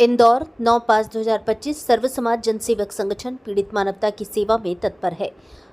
इंदौर 9/5/2025 सर्व समाज जनसेवक संगठन पीड़ित मानवता की सेवा में तत्पर है।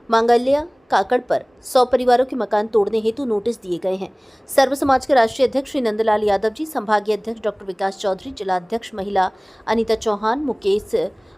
मांगल्या काकड़ पर 100 परिवारों के मकान तोड़ने हेतु नोटिस दिए गए हैं। सर्व समाज के राष्ट्रीय अध्यक्ष श्री नंदलाल यादव जी, संभागीय अध्यक्ष डॉक्टर विकास चौधरी, जिला अध्यक्ष महिला अनीता चौहान, मुकेश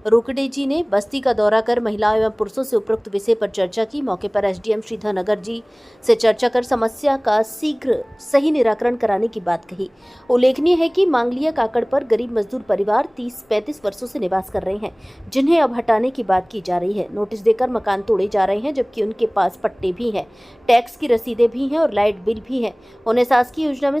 रोकड़े जी ने बस्ती का दौरा कर महिलाओं एवं पुरुषों से उपरोक्त विषय पर चर्चा की। मौके पर एसडीएम श्री धनगर जी से चर्चा कर समस्या का शीघ्र सही निराकरण कराने की बात कही। उल्लेखनीय है कि मांगलिया काकड़ पर गरीब मजदूर परिवार 30-35 वर्षों से निवास कर रहे हैं, जिन्हें अब हटाने की बात की जा रही है। नोटिस देकर मकान तोड़े जा रहे हैं, जबकि उनके पास पट्टे भी हैं, टैक्स की रसीदें भी हैं और लाइट बिल भी है। उन्हें शासकीय योजना में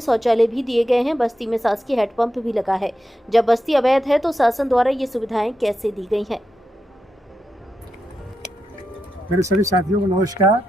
शौचालय भी दिए गए हैं। बस्ती में शासकीय हैंडपंप भी लगा है। जब बस्ती अवैध है तो शासन द्वारा ये सुविधाएं कैसे दी गई हैं? मेरे सभी साथियों को नमस्कार।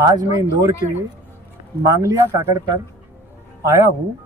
आज मैं इंदौर के मांगलिया काकड़ पर आया हूँ।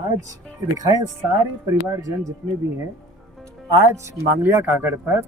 आज दिखाए सारे परिवारजन जितने भी हैं, आज मांगलिया काकड़ पर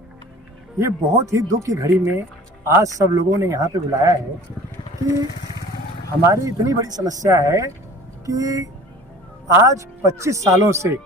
ये बहुत ही दुख की घड़ी में आज सब लोगों ने यहाँ पे बुलाया है कि हमारी इतनी बड़ी समस्या है कि आज 25 सालों से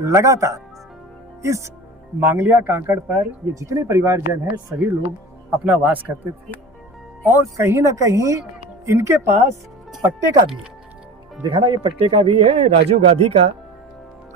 लगातार इस मांगलिया काकड़ पर ये जितने परिवारजन हैं सभी लोग अपना वास करते थे और कहीं ना कहीं इनके पास पट्टे का भी है। देखा ना, ये पट्टे का भी है। राजीव गांधी का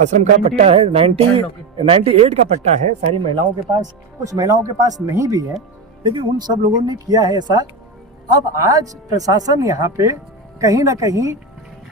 आश्रम का पट्टा है, 98 का पट्टा है। सारी महिलाओं के पास, कुछ महिलाओं के पास नहीं भी है, लेकिन उन सब लोगों ने किया है ऐसा। अब आज प्रशासन यहाँ पे कहीं ना कहीं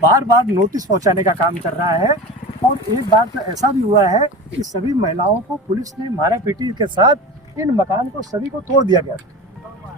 बार बार नोटिस पहुंचाने का काम कर रहा है और एक बार तो ऐसा भी हुआ है कि सभी महिलाओं को पुलिस ने मारा पीटी के साथ इन मकान को सभी को तोड़ दिया गया।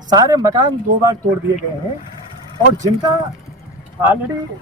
सारे मकान 2 बार तोड़ दिए गए हैं और जिनका ऑलरेडी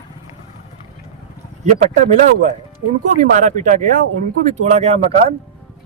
ये पट्टा मिला हुआ है उनको भी मारा पीटा गया, उनको भी तोड़ा गया मकान।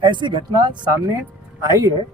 ऐसी घटना सामने आई है।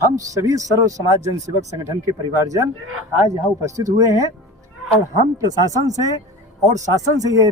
हम सभी सर्व समाज जनसेवक संगठन के परिवारजन आज यहाँ उपस्थित हुए हैं और हम प्रशासन से और शासन से ये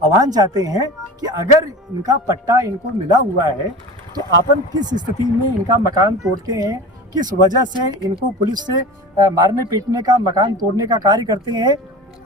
आह्वान चाहते हैं कि अगर इनका पट्टा इनको मिला हुआ है तो अपन किस स्थिति में इनका मकान तोड़ते हैं, किस वजह से इनको पुलिस से मारने पीटने का, मकान तोड़ने का कार्य करते हैं।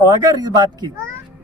और अगर इस बात की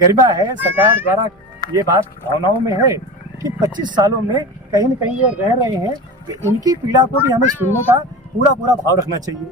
गरिमा है, सरकार द्वारा ये बात भावनाओं में है कि 25 सालों में कहीं न कहीं ये रह रहे हैं, तो इनकी पीड़ा को भी हमें सुनने का पूरा भाव रखना चाहिए।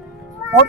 और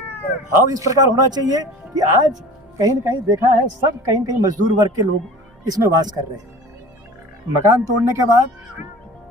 भाव इस प्रकार होना चाहिए कि आज कहीं न कहीं देखा है सब कहीं न कहीं मजदूर वर्ग के लोग इसमें वास कर रहे हैं। मकान तोड़ने के बाद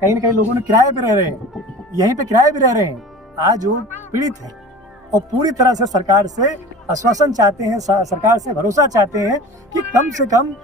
कहीं न कहीं लोगों ने किराए पे रह रहे हैं, यहीं पे किराए भी रह रहे हैं। आज वो पीड़ित है और पूरी तरह से सरकार से आश्वासन चाहते हैं, सरकार से भरोसा चाहते हैं कि कम से कम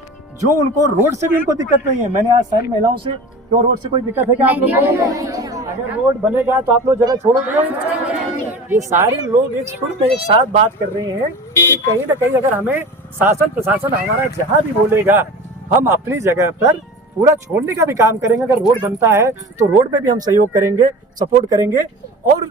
जो उनको रोड से भी उनको दिक्कत नहीं है। मैंने आज सारी महिलाओं से, क्यों रोड से कोई दिक्कत है क्या आप लोगों को? अगर रोड बनेगा तो आप लोग जगह छोड़ोगे। ये सारे लोग एक सुर में एक साथ बात कर रहे हैं कि कहीं ना कहीं अगर हमें शासन प्रशासन हमारा जहाँ भी बोलेगा हम अपनी जगह पर पूरा छोड़ने का भी काम करेंगे। अगर रोड बनता है तो रोड पे भी हम सहयोग करेंगे, सपोर्ट करेंगे। और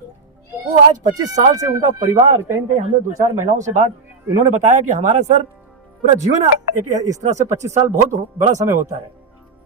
वो आज 25 साल से उनका परिवार कहीं न कहीं, हमें 2-4 महिलाओं से बात, उन्होंने बताया कि हमारा सर पूरा जीवन एक इस तरह से 25 साल बहुत बड़ा समय होता है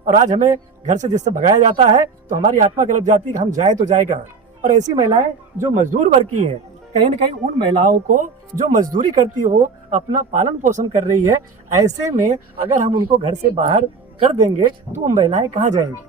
और आज हमें घर से जिससे भगाया जाता है तो हमारी आत्मा कलप जाती है कि हम जाए तो जाए कहाँ। और ऐसी महिलाएं जो मजदूर वर्ग की हैं, कहीं न कहीं उन महिलाओं को जो मजदूरी करती हो, अपना पालन पोषण कर रही है, ऐसे में अगर हम उनको घर से बाहर कर देंगे तो वो महिलाएं कहाँ जाएंगी?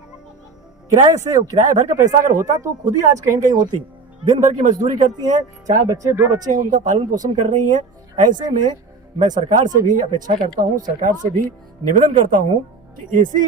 किराए भर का पैसा अगर होता तो खुद ही आज कहीं कहीं होती। दिन भर की मजदूरी करती हैं, 4 बच्चे 2 बच्चे हैं, उनका पालन पोषण कर रही हैं। ऐसे में मैं सरकार से भी अपेक्षा करता हूँ, सरकार से भी निवेदन करता हूँ कि ऐसी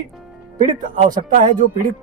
पीड़ित आवश्यकता है, जो पीड़ित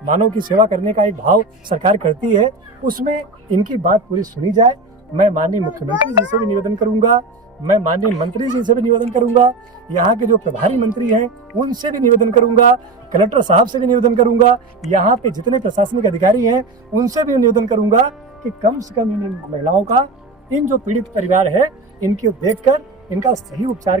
मानव की सेवा करने का एक भाव सरकार करती है, उसमें इनकी बात पूरी सुनी जाए। मैं माननीय मुख्यमंत्री जी से भी निवेदन करूंगा, मैं माननीय मंत्री जी से भी निवेदन करूंगा, यहाँ के जो प्रभारी मंत्री हैं उनसे भी निवेदन करूंगा, कलेक्टर साहब से भी निवेदन करूंगा, यहाँ पे जितने प्रशासनिक अधिकारी हैं उनसे भी निवेदन करूंगा कि कम से कम इन महिलाओं का, इन जो पीड़ित परिवार है, इनके देखकर इनका सही उपचार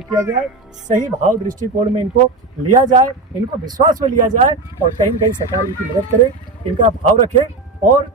किया जाए, सही भाव दृष्टिकोण में इनको लिया जाए, इनको विश्वास में लिया जाए और कहीं न कहीं सरकार इनकी मदद करे, इनका भाव रखे। और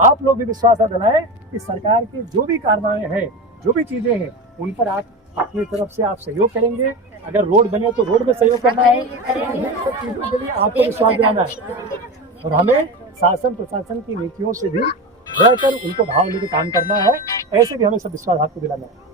आप लोग भी विश्वास दिलाएं कि सरकार की जो भी कार्रवाई है, जो भी चीजें हैं, उन पर आप अपनी तरफ से आप सहयोग करेंगे। अगर रोड बने तो रोड में सहयोग करना है, इन सब चीजों के लिए आपको विश्वास दिलाना है और हमें शासन प्रशासन की नीतियों से भी रहकर उनको भाव लेकर काम करना है। ऐसे भी हमें सब विश्वास आपको दिलाना है।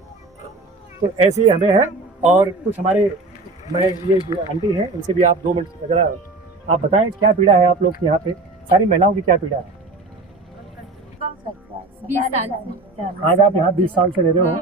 तो ऐसे ही हमें है। और कुछ हमारे, मैं ये आंटी हैं, इनसे भी आप 2 मिनट जरा आप बताएं क्या पीड़ा है आप लोग की यहाँ पे, सारी महिलाओं की क्या पीड़ा है? 20 साल से। आज आप यहाँ 20 साल से रह रहे हो,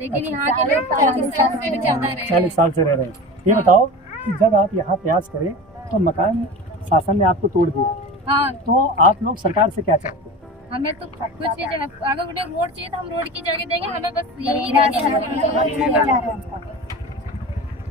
लेकिन यहाँ के लोग 40 साल से भी ज्यादा रहे हैं। 40 साल से रह रहे हैं। ये बताओ कि जब आप यहाँ प्रयास करें तो मकान शासन ने आपको तोड़ दिया, हाँ, तो आप लोग सरकार से क्या चाहते हैं? हमें तो कुछ नहीं चाहिए। अगर उन्हें रोड चाहिए तो हम रोड की जगह देंगे, हमें बस यही देंगे।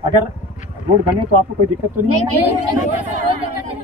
अगर रोड बने तो आपको कोई दिक्कत तो नहीं है?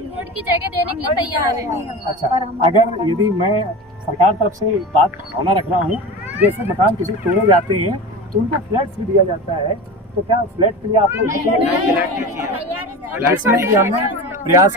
रोड की जगह देने के लिए तैयार है। अच्छा, अगर यदि मैं सरकार तरफ से बात भावना रख रहा हूँ, जैसे मकान किसी तोड़े जाते हैं तो उनको फ्लैट्स भी दिया जाता है, तो क्या फ्लैट के लिए आप लोग इसमें भी हमने प्रयास